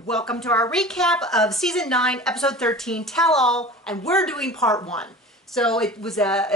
Welcome to our recap of season 9, episode 13, Tell All, and we're doing part 1. So it was a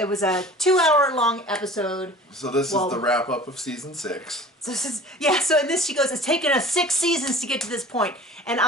2-hour long episode. So this is the wrap up of season 6. So this is, so in this she goes, it's taken us 6 seasons to get to this point. And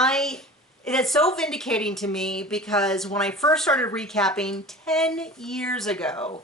it is so vindicating to me because when I first started recapping 10 years ago,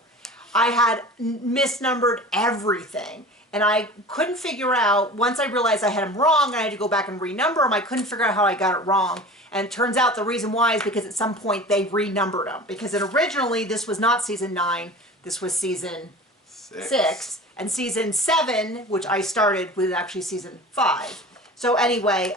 I had misnumbered everything. And I couldn't figure out, once I realized I had them wrong, and I had to go back and renumber them, I couldn't figure out how I got it wrong. And it turns out the reason why is because at some point they renumbered them. Because originally this was not season 9, this was season 6. And season 7, which I started, was actually season 5. So anyway,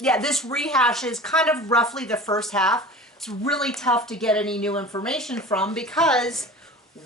this rehashes kind of roughly the first half. It's really tough to get any new information from because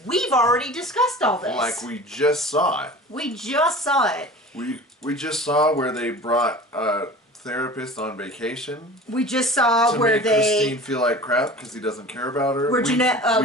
we've already discussed all this. Like we just saw it. We just saw it. We just saw where they brought a therapist on vacation. We just saw where make Christine feel like crap because he doesn't care about her. We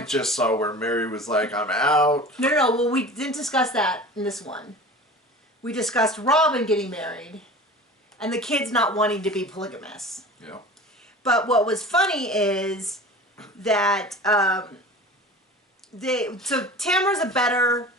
just saw where Mary was like, I'm out. No. Well, we didn't discuss that in this one. We discussed Robin getting married and the kids not wanting to be polygamous. Yeah. But what was funny is that so Tamara's better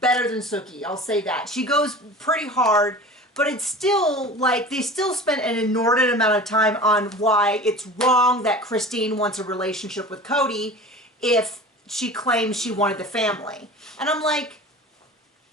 than Sookie, I'll say that. She goes pretty hard, but it's still like they still spent an inordinate amount of time on why it's wrong that Christine wants a relationship with Cody if she claims she wanted the family. And I'm like,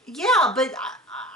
yeah, but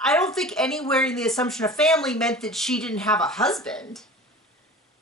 I don't think anywhere in the assumption of family meant that she didn't have a husband.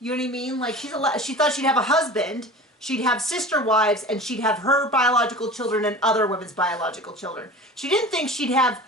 You know what I mean? Like she thought she'd have a husband. She'd have sister wives, and she'd have her biological children and other women's biological children. She didn't think she'd have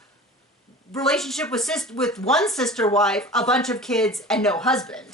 relationship with one sister wife, a bunch of kids, and no husband.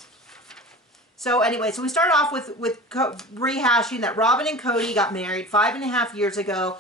So anyway, so we start off with rehashing that Robin and Cody got married 5.5 years ago.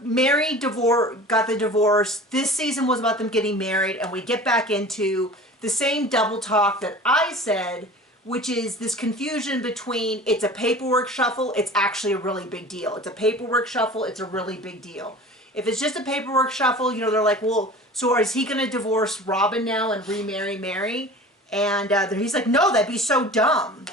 Mary got the divorce. This season was about them getting married, and we get back into the same double talk that I said, which is this confusion between it's a paperwork shuffle, it's actually a really big deal. It's a paperwork shuffle, it's a really big deal. If it's just a paperwork shuffle, they're like, well, so is he going to divorce Robin now and remarry Mary? And he's like, no, that'd be so dumb.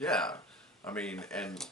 Yeah, I mean, and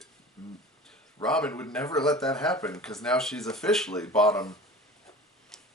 Robin would never let that happen because now she's officially bottom.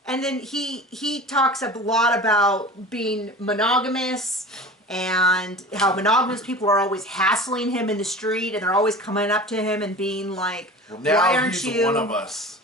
And then he talks a lot about being monogamous and how monogamous people are always hassling him in the street and they're always coming up to him and being like, well, now why aren't he's one of us?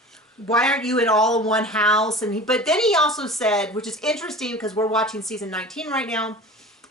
Why aren't you in all in one house? But then he also said, which is interesting because we're watching season 19 right now,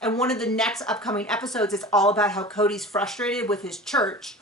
and one of the next upcoming episodes is all about how Cody's frustrated with his church.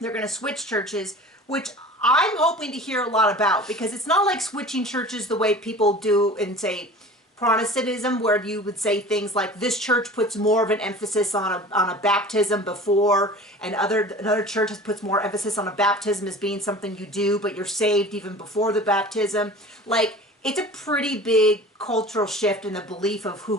They're going to switch churches, which I'm hoping to hear a lot about because it's not like switching churches the way people do in, say, Protestantism, where you would say things like this church puts more of an emphasis on a baptism before, and another church puts more emphasis on a baptism as being something you do, but you're saved even before the baptism. Like, it's a pretty big cultural shift in the belief of who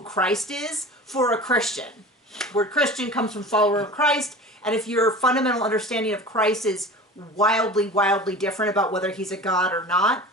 Christ is for a Christian. Word Christian comes from follower of Christ, and if your fundamental understanding of Christ is wildly, wildly different about whether he's a God or not,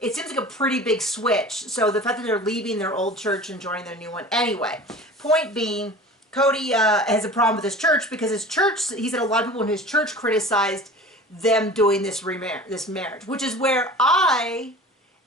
it seems like a pretty big switch. So the fact that they're leaving their old church and joining their new one. Anyway, point being, Cody has a problem with his church because his church, he said a lot of people in his church criticized them doing this marriage, which is where I,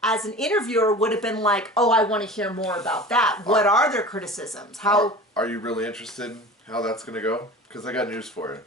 as an interviewer, would have been like, oh, I want to hear more about that. What are their criticisms? How are you really interested in how that's going to go? Because I got news for you.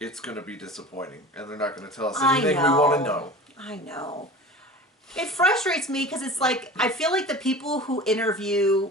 It's going to be disappointing, and they're not going to tell us anything we want to know. I know. It frustrates me because it's like, I feel like the people who interview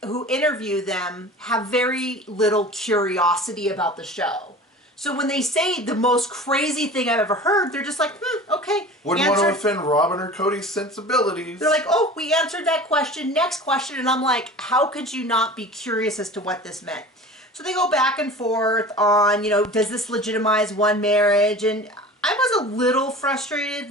them have very little curiosity about the show. So when they say the most crazy thing I've ever heard, they're just like, okay. Wouldn't want to offend Robin or Cody's sensibilities. They're like, oh, we answered that question. Next question. And I'm like, how could you not be curious as to what this meant? So they go back and forth on, does this legitimize one marriage? And I was a little frustrated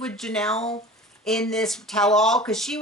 with Janelle in this tell-all because she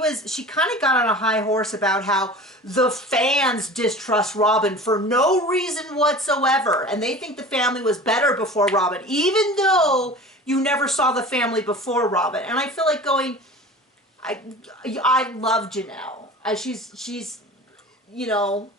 kind of got on a high horse about how the fans distrust Robin for no reason whatsoever, and they think the family was better before Robin, even though you never saw the family before Robin. And I feel like I love Janelle. She's you know.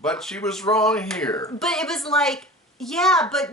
But she was wrong here. But it was like, yeah, but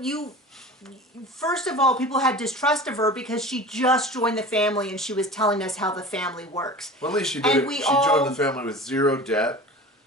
first of all, people had distrust of her because she just joined the family and she was telling us how the family works. Well, at least she did. She joined the family with zero debt.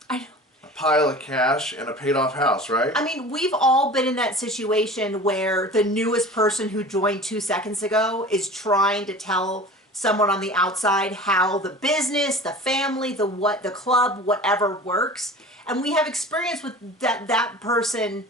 I know. A pile of cash and a paid-off house, right? I mean, we've all been in that situation where the newest person who joined 2 seconds ago is trying to tell someone on the outside how the business, the family, the club, whatever works. And we have experience with that person.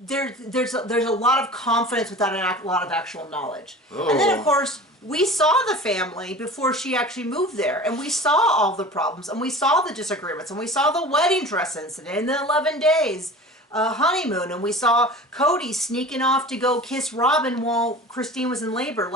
There's a lot of confidence without a lot of actual knowledge. Oh. And then, of course, we saw the family before she actually moved there, and we saw all the problems, and we saw the disagreements, and we saw the wedding dress incident in the 11 days honeymoon, and we saw Cody sneaking off to go kiss Robin while Christine was in labor.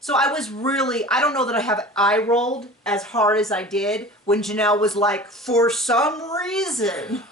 So I don't know that I have eye rolled as hard as I did when Janelle was like, for some reason.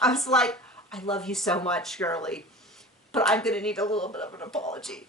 I was like, I love you so much, girly, but I'm gonna need a little bit of an apology,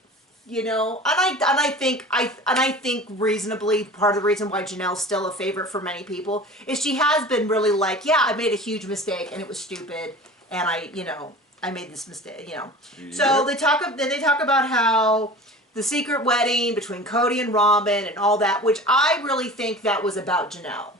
And I think reasonably part of the reason why Janelle's still a favorite for many people is she has been really like, yeah, I made a huge mistake and it was stupid, and I made this mistake, Yeah. So they talk about how the secret wedding between Cody and Robin and all that, which I really think that was about Janelle.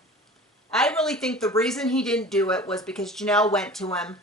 I really think the reason he didn't do it was because Janelle went to him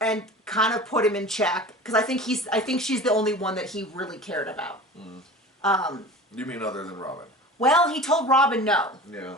and kind of put him in check, because I think she's the only one that he really cared about. You mean other than Robin? Well, he told Robin no. Yeah.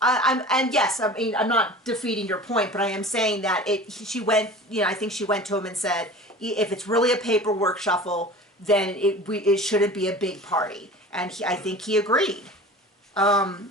I'm not defeating your point, but I am saying that she went, I think she went to him and said, if it's really a paperwork shuffle, then it shouldn't be a big party. And I think he agreed. And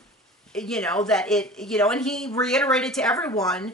he reiterated to everyone,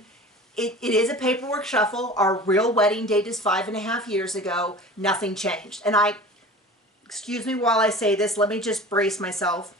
it is a paperwork shuffle. Our real wedding date is 5.5 years ago. Nothing changed. And excuse me while I say this, let me just brace myself.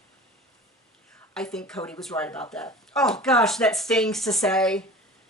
I think Cody was right about that. Oh gosh, that stings to say.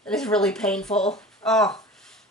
It is really painful. Oh,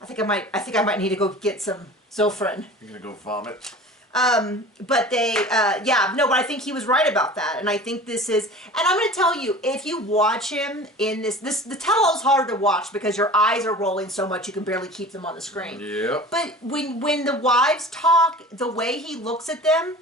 I think I might need to go get some Zofran. You're gonna go vomit? But but I think he was right about that. And I think this is, and I'm going to tell you, if you watch him in the tell-all's hard to watch because your eyes are rolling so much you can barely keep them on the screen. Yep. But when the wives talk, the way he looks at them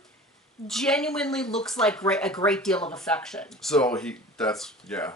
genuinely looks like a great deal of affection. So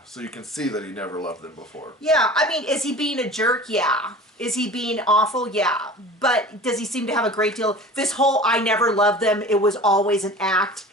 so you can see that he never loved them before. Yeah, I mean, is he being a jerk? Yeah. Is he being awful? Yeah. But does he seem to have a great deal? This whole I never loved them, it was always an act.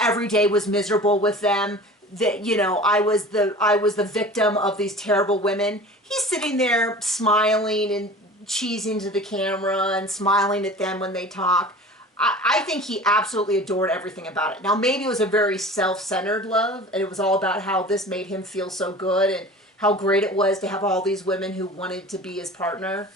Every day was miserable with them. That, I was the victim of these terrible women. He's sitting there smiling and cheesing to the camera and smiling at them when they talk. I think he absolutely adored everything about it. Now, maybe it was a very self-centered love, and it was all about how this made him feel so good and how great it was to have all these women who wanted to be his partner.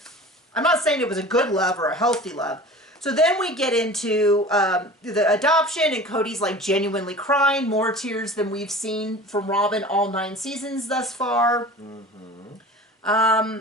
I'm not saying it was a good love or a healthy love. So then we get into the adoption, and Cody's like genuinely crying, more tears than we've seen from Robin all 9 seasons thus far. Mm-hmm.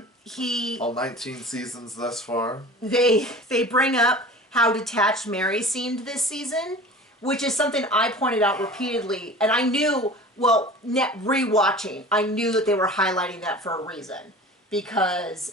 All 19 seasons thus far. They bring up how detached Mary seemed this season, which is something I pointed out repeatedly, and I knew. Well, rewatching, I knew that they were highlighting that for a reason, because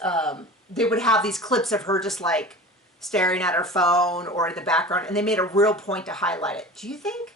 they would have these clips of her just like staring at her phone or in the background, and they made a real point to highlight it. Do you think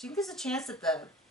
there's a chance that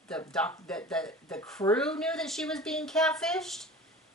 the crew knew that she was being catfished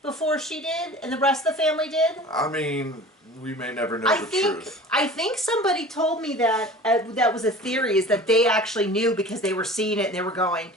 before she did, and the rest of the family did? I mean, we may never know the truth. I think somebody told me that that was a theory, is that they actually knew because they were seeing it and they were going,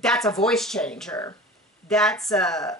"That's a voice changer. That's a."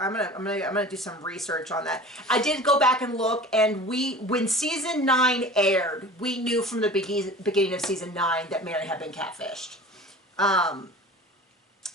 I'm gonna do some research on that. I did go back and look, and when season 9 aired, we knew from the beginning of season 9 that Mary had been catfished.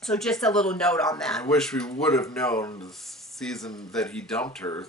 So just a little note on that. I wish we would have known the season that he dumped her.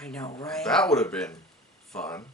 I know, right? That would have been fun.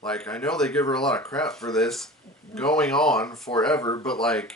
Like, I know they give her a lot of crap for this going on forever, but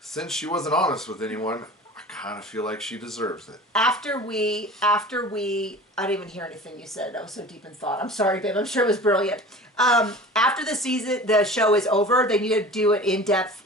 since she wasn't honest with anyone, I kind of feel like she deserves it. After we, I didn't even hear anything you said. I was so deep in thought. I'm sorry, babe. I'm sure it was brilliant. After the show is over, they need to do an in-depth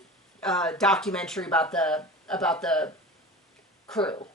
documentary about the crew.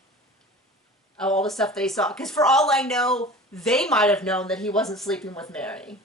All the stuff they saw. Because for all I know, they might have known that he wasn't sleeping with Mary.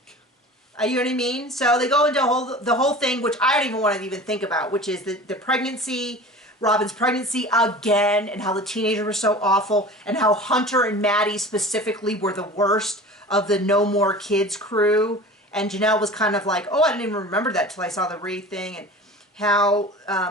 You know what I mean? So they go into the whole thing, which I don't even want to even think about, which is the pregnancy, Robin's pregnancy again, and how the teenagers were so awful, and how Hunter and Maddie specifically were the worst of the No More Kids crew. And Janelle was kind of like, oh, I didn't even remember that till I saw the Ree thing. And how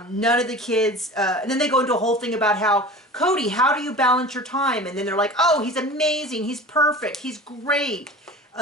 none of the kids, and then they go into a whole thing about how, Cody, how do you balance your time? And then they're like, oh, he's amazing, he's perfect, he's great.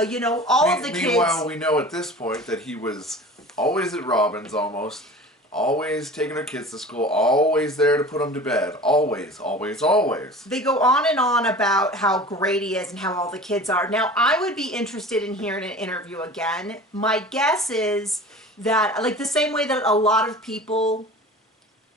You know, all of the kids. Meanwhile, we know at this point that he was always at Robin's almost, always taking her kids to school, always there to put them to bed. Always, always, always. They go on and on about how great he is and how all the kids are. Now, I would be interested in hearing an interview again. My guess is that, like the same way that a lot of people,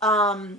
I've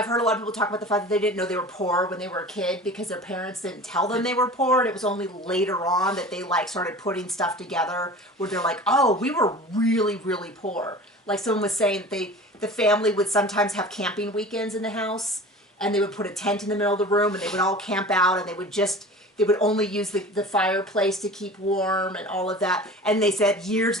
heard a lot of people talk about the fact that they didn't know they were poor when they were a kid because their parents didn't tell them they were poor, and it was only later on that they like started putting stuff together where they're like, oh, we were really, really poor. Like someone was saying that the family would sometimes have camping weekends in the house, and they would put a tent in the middle of the room, and they would all camp out, and they would only use the fireplace to keep warm and all of that. And they said years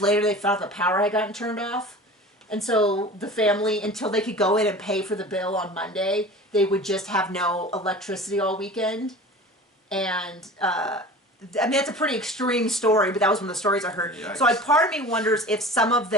later they found the power had gotten turned off. And so the family, until they could go in and pay for the bill on Monday, they would just have no electricity all weekend. And, I mean, that's a pretty extreme story, but that was one of the stories I heard. Yikes. So part of me wonders if some of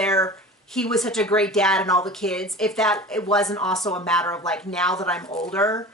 he was such a great dad and all the kids, if it wasn't also a matter of like, now that I'm older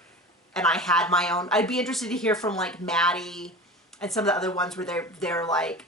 and I had my own, I'd be interested to hear from like Maddie and some of the other ones where they're like,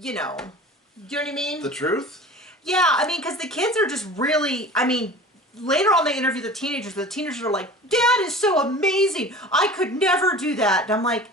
you know, do you know what I mean? The truth? Yeah, I mean, because the kids are just really, I mean, later on they interview the teenagers are like, Dad is so amazing, I could never do that. And I'm like,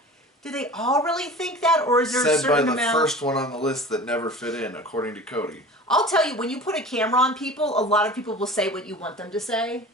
do they all really think that, or is there a certain amount? Said by the first one on the list that never fit in, according to Cody. I'll tell you, when you put a camera on people, a lot of people will say what you want them to say.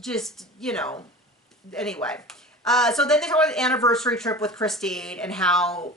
Just, you know, anyway. So then they talk about the anniversary trip with Christine and how...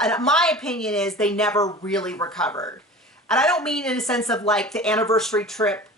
And my opinion is they never really recovered. And I don't mean in a sense of like the anniversary trip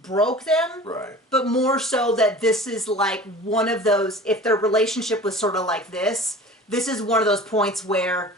broke them. Right. But more so that this is like one of those, if their relationship was sort of like this is one of those points where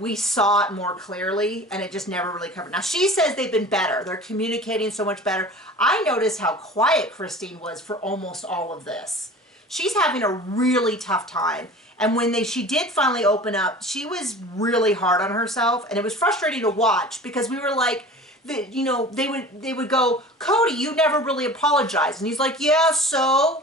we saw it more clearly and it just never really covered. Now she says they've been better. They're communicating so much better. I noticed how quiet Christine was for almost all of this. She's having a really tough time. And when she did finally open up, she was really hard on herself, and it was frustrating to watch because we were like, you know, they would go, Cody, you never really apologized, and he's like, yeah, so,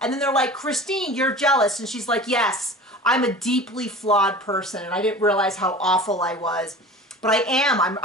and then they're like, Christine, you're jealous, and she's like, yes, I'm a deeply flawed person, and I didn't realize how awful I was, but I am.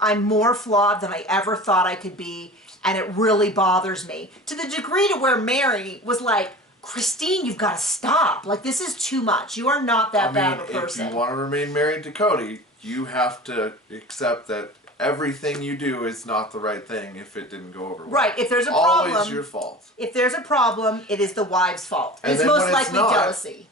I'm more flawed than I ever thought I could be, and it really bothers me to the degree to where Mary was like, Christine, you've got to stop. Like, this is too much. You are not that bad of a person. If you want to remain married to Cody, you have to accept that everything you do is not the right thing if it didn't go over well. Right. If there's a problem... Always your fault. If there's a problem, it is the wife's fault. And it's most likely jealousy.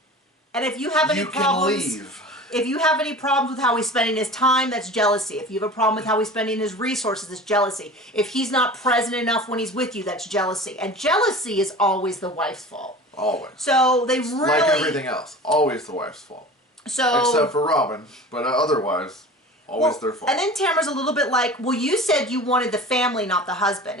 And if you have any problems... You can leave. If you have any problems with how he's spending his time, that's jealousy. If you have a problem with how he's spending his resources, that's jealousy. If he's not present enough when he's with you, that's jealousy. And jealousy is always the wife's fault. Always. So they really... Like everything else. Always the wife's fault. So... Except for Robin. But otherwise, always their fault. And then Tamara's a little bit like, well, you said you wanted the family, not the husband.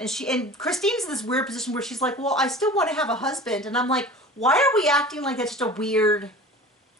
And Christine's in this weird position where she's like, well, I still want to have a husband. And I'm like, why are we acting like that's just a weird...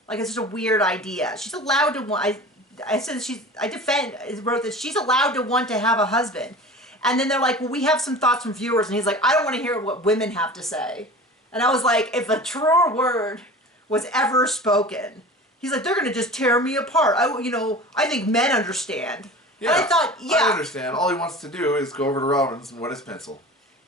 Like, it's just a weird idea. She's allowed to want... I said that wrote that she's allowed to want to have a husband. And then they're like, well, we have some thoughts from viewers. And he's like, I don't want to hear what women have to say. And I was like, if a truer word was ever spoken, he's like, they're going to just tear me apart. I think men understand. Yeah, and I thought, yeah. I understand. All he wants to do is go over to Robin's and wet his pencil.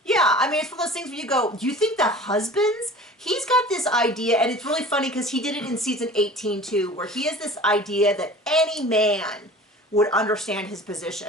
Yeah, I mean, it's one of those things where you go, do you think the husbands? He's got this idea, and it's really funny because he did it in season 18 too, where he has this idea that any man would understand his position.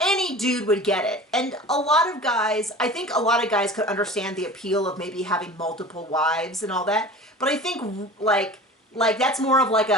Any dude would get it. And I think a lot of guys could understand the appeal of maybe having multiple wives and all that. But I think, like that's more of like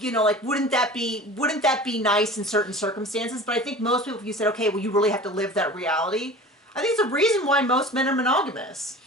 like wouldn't that be nice in certain circumstances? But I think most people, if you said, okay, well, you really have to live that reality, I think it's a reason why most men are monogamous.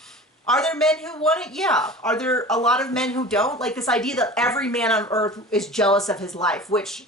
Are there men who want it? Yeah. Are there a lot of men who don't? Like this idea that every man on earth is jealous of his life, which,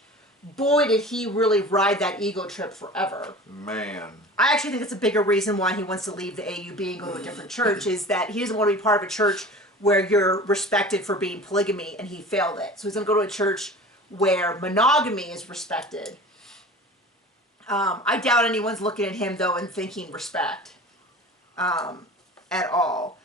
boy, did he really ride that ego trip forever. Man. I actually think it's a bigger reason why he wants to leave the AUB and go to a different church, is that he doesn't want to be part of a church where you're respected for being polygamy, and he failed it. So he's going to go to a church where monogamy is respected. I doubt anyone's looking at him, though, and thinking respect at all.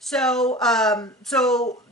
So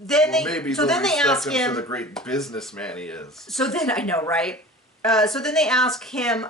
then they ask him for the great businessman he is. So then I know, right? So then they ask him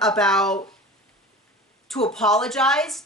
to apologize,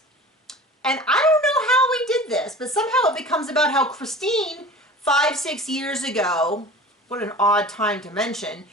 and I don't know how he did this, but somehow it becomes about how Christine 5-6 years ago, what an odd time to mention,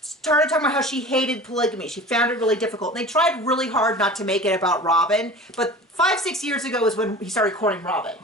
started talking about how she hated polygamy. She found it really difficult. And they tried really hard not to make it about Robin, but 5-6 years ago is when he started courting Robin.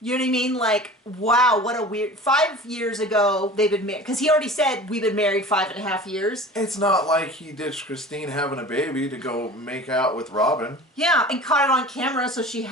You know what I mean? Like, wow, what a weird... 5 years ago, they've been married. Because he already said, we've been married 5.5 years. It's not like he ditched Christine having a baby to go make out with Robin. Yeah, and caught it on camera, so she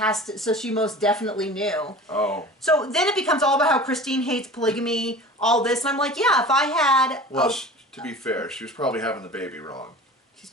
most definitely knew. Oh. So then it becomes all about how Christine hates polygamy, all this. And I'm like, yeah, if I had... Well, to be fair, she was probably having the baby wrong.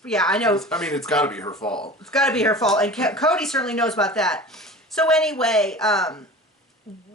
Yeah, I know. I mean, it's got to be her fault. It's got to be her fault. And Cody certainly knows about that. So anyway...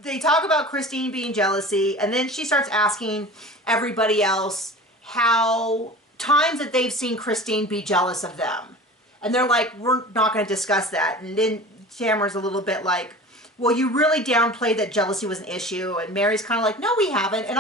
they talk about Christine being jealousy, and then she starts asking everybody else how times that they've seen Christine be jealous of them. And they're like, we're not going to discuss that. And then Tamara's a little bit like, well, you really downplayed that jealousy was an issue. And Mary's kind of like, no, we haven't. And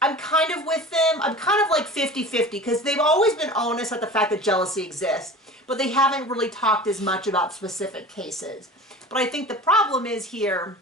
I'm kind of with them. I'm kind of like 50-50, because they've always been honest with the fact that jealousy exists, but they haven't really talked as much about specific cases. But I think the problem is here,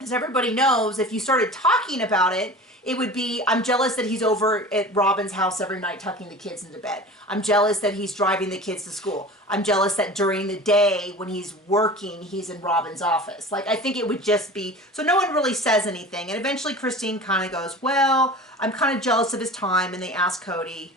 as everybody knows, if you started talking about it, it would be, I'm jealous that he's over at Robin's house every night tucking the kids into bed. I'm jealous that he's driving the kids to school. I'm jealous that during the day when he's working, he's in Robin's office. Like, I think it would just be, so no one really says anything. And eventually Christine kind of goes, well, I'm kind of jealous of his time. And they ask Cody.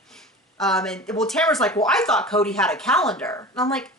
Tamara's like, well, I thought Cody had a calendar. And I'm like,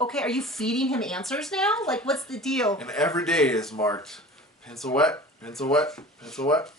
okay, are you feeding him answers now? Like, what's the deal? And every day is marked pencil wet, pencil wet, pencil wet.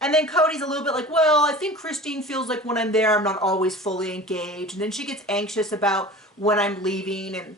And then Cody's a little bit like, well, I think Christine feels like when I'm there, I'm not always fully engaged. And then she gets anxious about when I'm leaving.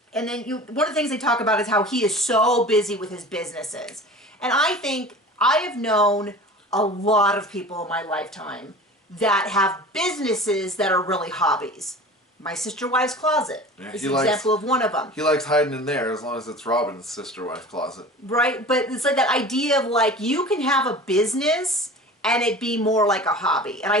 And then one of the things they talk about is how he is so busy with his businesses. And I think I have known a lot of people in my lifetime that have businesses that are really hobbies. My sister wife's closet is an example of one of them. He likes hiding in there as long as it's Robin's sister wife's closet. Right, but it's like that idea of like, you can have a business and it be more like a hobby. And I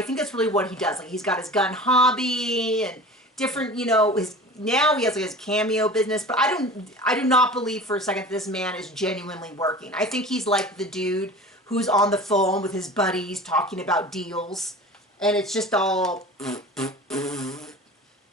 think that's really what he does. Like, he's got his gun hobby and different, now he has like his cameo business, but I do not believe for a second that this man is genuinely working. I think he's like the dude who's on the phone with his buddies talking about deals, and it's just all...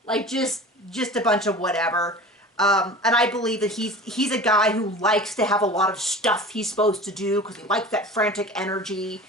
like just a bunch of whatever. And I believe that he's a guy who likes to have a lot of stuff he's supposed to do because he likes that frantic energy.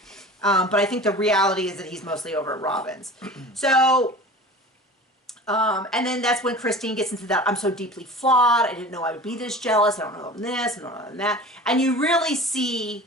But I think the reality is that he's mostly over at Robin's. So, and then that's when Christine gets into that, I'm so deeply flawed, I didn't know I would be this jealous, I don't know this, I don't know that. And you really see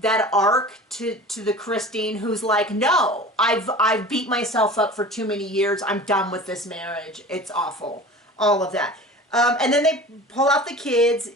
that arc to the Christine who's like, no, I've beat myself up for too many years. I'm done with this marriage. It's awful. All of that. And then they pull out the kids.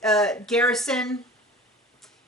Garrison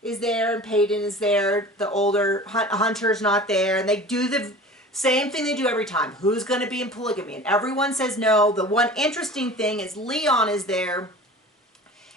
is there and Peyton is there. The older Hunter's not there. And they do the same thing they do every time. Who's going to be in polygamy? And everyone says no. The one interesting thing is Leon is there.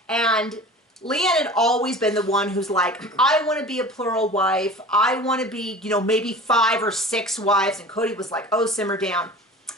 And Leanne had always been the one who's like, I want to be a plural wife. I want to be, maybe 5 or 6 wives. And Cody was like, oh, simmer down.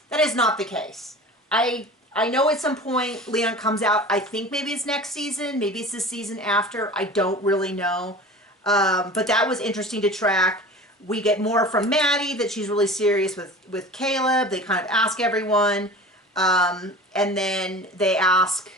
That is not the case. I know at some point Leanne comes out. I think maybe it's next season. Maybe it's the season after. I don't really know. But that was interesting to track. We get more from Maddie that she's really serious with Caleb. They kind of ask everyone. And then they ask...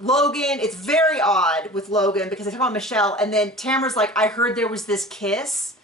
Logan. It's very odd with Logan because they talk about Michelle, and then Tamara's like, I heard there was this kiss,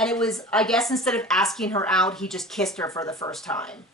And it was, I guess, instead of asking her out, he just kissed her for the first time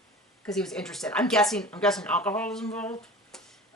because he was interested. I'm guessing alcohol was involved.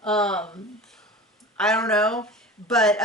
I don't know, but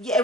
yeah,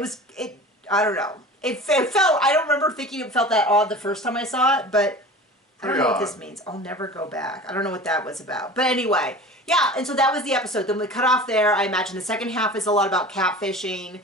I don't know. It felt. I don't remember thinking it felt that odd the first time I saw it, but I don't know what this means. I'll never go back. I don't know what that was about. But anyway, yeah. And so that was the episode. Then we cut off there. I imagine the second half is a lot about catfishing,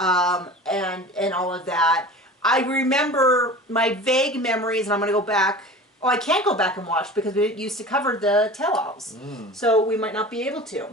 and all of that. I remember my vague memories, and I'm gonna go back. Oh, I can't go back and watch because we used to cover the tell-alls, so we might not be able to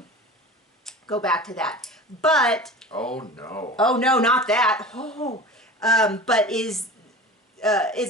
go back to that. But oh no, not that. But is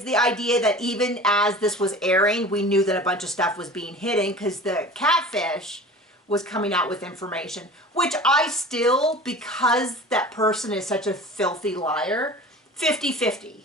the idea that even as this was airing, we knew that a bunch of stuff was being hidden because the catfish was coming out with information, which I still, because that person is such a filthy liar, 50-50.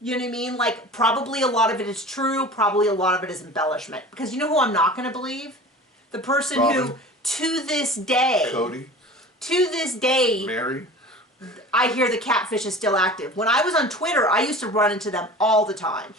You know what I mean? Like, probably a lot of it is true, probably a lot of it is embellishment. Because you know who I'm not going to believe? The person who, to this day... Cody? To this day... Mary? I hear the catfish is still active. When I was on Twitter, I used to run into them all the time.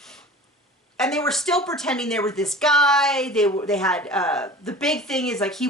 And they were still pretending they were this guy. They had... the big thing is, like, he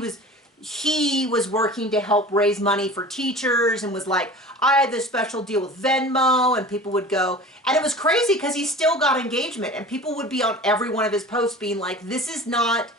was working to help raise money for teachers and was like, I had this special deal with Venmo, and people would go, and it was crazy because he still got engagement, and people would be on every one of his posts being like, this is not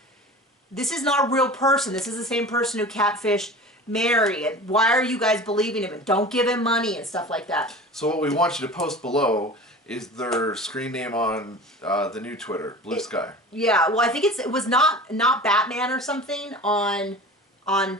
a real person. This is the same person who catfished Mary, and why are you guys believing him, and don't give him money and stuff like that. So what we want you to post below is their screen name on the new Twitter, Blue Sky. Yeah, well, I think it was not Batman or something on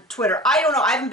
Twitter. I don't know. I haven't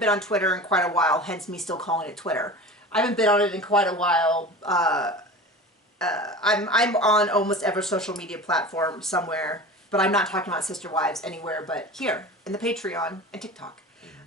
been on Twitter in quite a while, hence me still calling it Twitter. I haven't been on it in quite a while. I'm on almost every social media platform somewhere, but I'm not talking about Sister Wives anywhere but here in the Patreon and TikTok.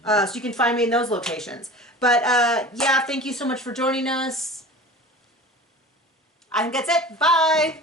So you can find me in those locations. But yeah, thank you so much for joining us. I think that's it. Bye.